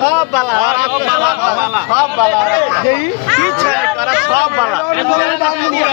সব বালা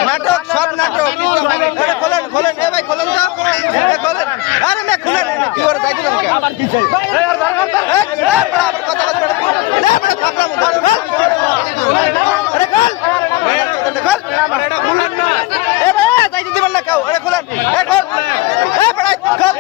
নাটক সব নাটক খোলেন খোলেন এ ভাই খোলেন তো খোলেন আরে না খুলেন কি করে যাইতে যাবেন আবার কি চাই কথা বলতে না বড় থামলা মুদা আরে খোল খোল এটা খুলেন না এ ভাই যাইতে দিবেন না কেউ আরে খোলেন এ খোল এ বড় খোল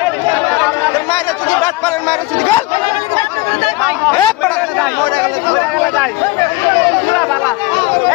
মাইরে তুই বাট পারেন মাইরে তুই খোল এ বড় মোড়া গেল পুরা বালা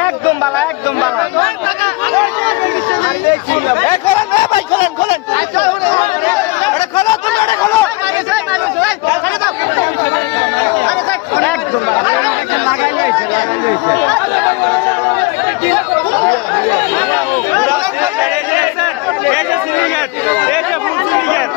একদম বালা একদম বালা এ খোলেন এ ভাই খোলেন খোলেন আরে খোলো তুমি আরে খোলো একদম বালা লাগাই লইছে এই যে সিলিগেট এই যে ফুল সিলিগেট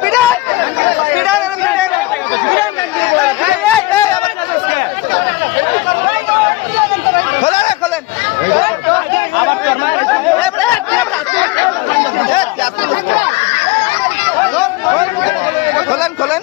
পিড়া পিড়া খোলেন খোলেন আবার তোর মার খোলেন খোলেন খোলেন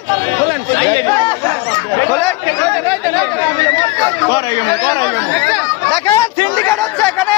দেখেন সিন্ডিকেট হচ্ছে এখানে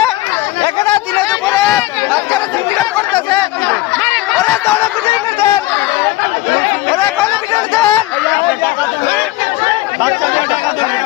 এখানে দিনে দুপুরে বাচ্চারা সিন্ডিকেট করতেছে ওরা দলপিটে দেন ওরা দলপিটে দেন বাচ্চাদের টাকা দেন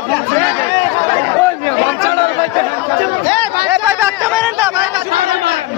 বাচ্চা মারেন না ভাই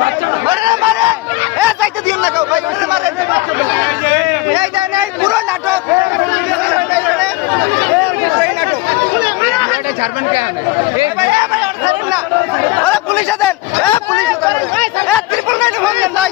বাচ্চা মারে এ যাইতে দিন না ভাই মারে এই দেন এই পুরো নাটক ছাড়বেন কেন এই ভাই আর ছাড়বেন না পুলিশে দেন পুলিশে দেন ত্রিপুল নাই